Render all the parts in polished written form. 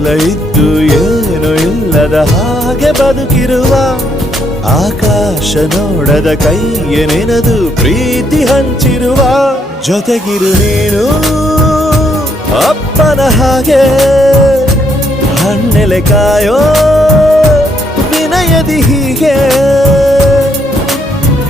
ಎಲ್ಲ ಇದ್ದು ಏನು ಇಲ್ಲದ ಹಾಗೆ ಬದುಕಿರುವ ಆಕಾಶ ನೋಡದ ಕೈಯ ನೆನೆದು ಪ್ರೀತಿ ಹಂಚಿರುವ ಜೊತೆಗಿರು ನೀನು ಅಪ್ಪನ ಹಾಗೆ ಹಣ್ಣೆಲೆ ಕಾಯೋ ವಿನಯದಿ ಹೀಗೆ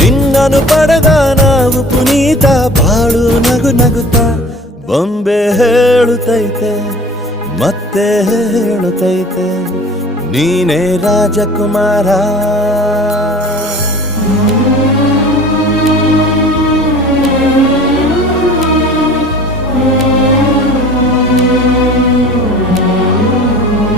ನಿನ್ನನು ಪಡೆದ ನಾವು ಪುನೀತ ಬಾಳು ನಗು ನಗುತ್ತಾ ಬೊಂಬೆ ಹೇಳುತ್ತೈತೆ ಮತ್ತೆ ಹೇಳುತ್ತೈತೆ ನೀನೇ ರಾಜಕುಮಾರ.